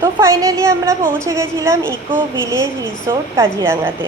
তো ফাইনালি আমরা পৌঁছে গেছিলাম ইকো ভিলেজ রিসোর্ট কাজিরাঙাতে।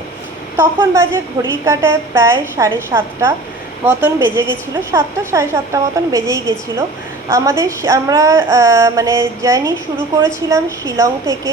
তখন বাজে ঘড়ির কাঁটায় প্রায় 7:30 মতন বেজে গেছিলো, 7টা 7:30 মতন বেজেই গেছিলো। আমরা মানে জার্নি শুরু করেছিলাম শিলং থেকে।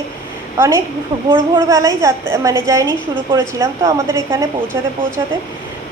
অনেক ভোরবেলায় মানে জার্নি শুরু করেছিলাম, তো আমাদের এখানে পৌঁছাতে পৌঁছাতে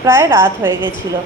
প্রায় রাত হয়ে গেছিলো।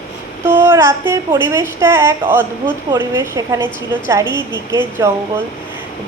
তো রাতের পরিবেশটা এক অদ্ভুত পরিবেশ সেখানে ছিল, চারিদিকে জঙ্গল,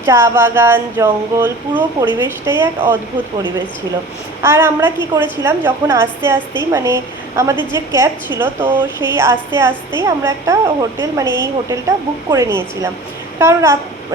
চা বাগান, জঙ্গল, পুরো পরিবেশটাই এক অদ্ভুত পরিবেশ ছিল। আর আমরা কি করেছিলাম, যখন আস্তে আস্তেই মানে আমাদের যে ক্যাব ছিল, তো সেই আস্তে আস্তেই আমরা একটা হোটেল, মানে এই হোটেলটা বুক করে নিয়েছিলাম। কারণ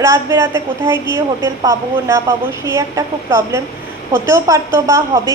রাত বেরাতে কোথায় গিয়ে হোটেল পাবো না পাবো সেই একটা খুব প্রবলেম হতেও পারতো, বা হবে,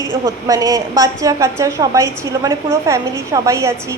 মানে বাচ্চা কাচ্চা সবাই ছিল, মানে পুরো ফ্যামিলি সবাই আছি।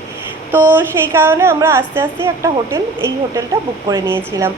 তো সেই কারণে আমরা আস্তে আস্তে একটা এই হোটেলটা বুক করে নিয়েছিলাম।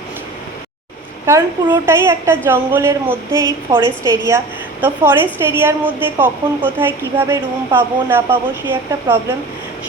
কারণ পুরোটাই একটা জঙ্গলের মধ্যে, এই ফরেস্ট এরিয়া। তো ফরেস্ট এরিয়ার মধ্যে কখন কোথায় কিভাবে রুম পাবো না পাবো সেই একটা প্রবলেম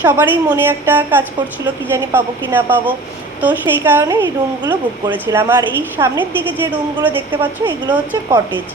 সবারই মনে একটা কাজ করছিল, কি জানি পাবো কি না পাবো। তো সেই কারণে এই রুমগুলো বুক করেছিলাম। আর এই সামনের দিকে যে রুমগুলো দেখতে পাচ্ছ এগুলো হচ্ছে কটেজ।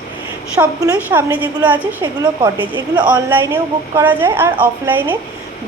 সবগুলোই সামনে যেগুলো আছে সেগুলো কটেজ। এগুলো অনলাইনেও বুক করা যায়, আর অফলাইনে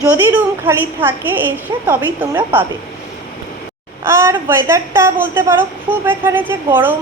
যদি রুম খালি থাকে এসে তবেই তোমরা পাবে। আর ওয়েদারটা বলতে পারো খুব এখানে যে গরম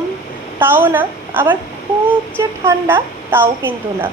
তাও না, আবার খুব যে ঠান্ডা তাও কিন্তু না।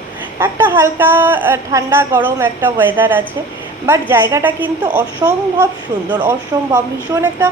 একটা হালকা ঠান্ডা গরম একটা ওয়েদার আছে। বাট জায়গাটা কিন্তু অসম্ভব সুন্দর, অসম্ভব, ভীষণ একটা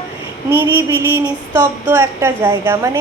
নিরিবিলি নিস্তব্ধ একটা জায়গা। মানে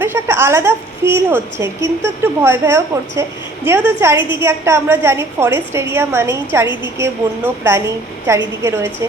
বেশ একটা আলাদা ফিল হচ্ছে, কিন্তু একটু ভয় ভয়ও করছে, যেহেতু চারিদিকে একটা, আমরা জানি ফরেস্ট এরিয়া মানেই চারিদিকে বন্য প্রাণী চারিদিকে রয়েছে।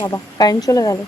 বাবা, কারেন্ট চলে গেল।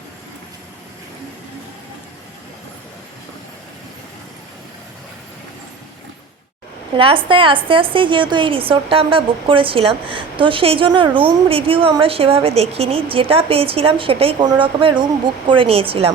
রাস্তায় আস্তে আস্তেই যেহেতু এই রিসোর্টটা আমরা বুক করেছিলাম, তো সেই জন্য রুম রিভিউ আমরা সেভাবে দেখিনি, যেটা পেয়েছিলাম সেটাই কোনো রকমের রুম বুক করে নিয়েছিলাম।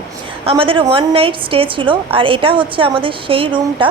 আমাদের 1 নাইট স্টে ছিল, আর এটা হচ্ছে আমাদের সেই রুমটা।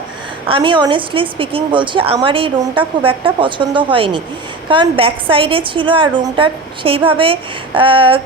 আমি অনেস্টলি স্পিকিং বলছি, আমার এই রুমটা খুব একটা পছন্দ হয়নি, কারণ ব্যাক সাইডে ছিল আর রুমটা সেইভাবে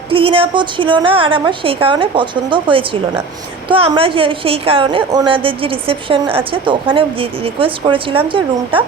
ক্লিন আপও ছিল না, আর আমার সেই কারণে পছন্দ হয়েছিল না। তো আমরা সেই কারণে ওনাদের যে রিসেপশন আছে, তো ওখানে রিকোয়েস্ট করেছিলাম যে রুমটা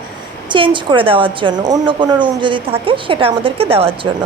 চেঞ্জ করে দেওয়ার জন্য, অন্য কোনো রুম যদি থাকে সেটা আমাদেরকে দেওয়ার জন্য।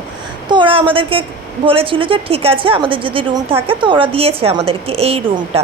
তো ওরা আমাদেরকে বলেছিল যে ঠিক আছে, আমাদের যদি রুম থাকে, তো ওরা দিয়েছে আমাদেরকে এই রুমটা।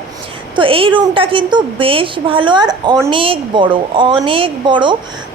তো এই রুমটা কিন্তু বেশ ভালো, আর অনেক বড়, অনেক বড়।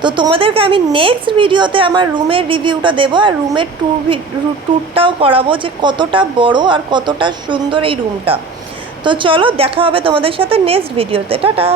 তো তোমাদেরকে আমি নেক্সট ভিডিওতে আমার রুমের রিভিউটা দেবো, আর রুমের ট্যুরটাও করাবো যে কতটা বড় আর কতটা সুন্দর এই রুমটা। তো চলো, দেখা হবে তোমাদের সাথে নেক্সট ভিডিওতে। টাটা।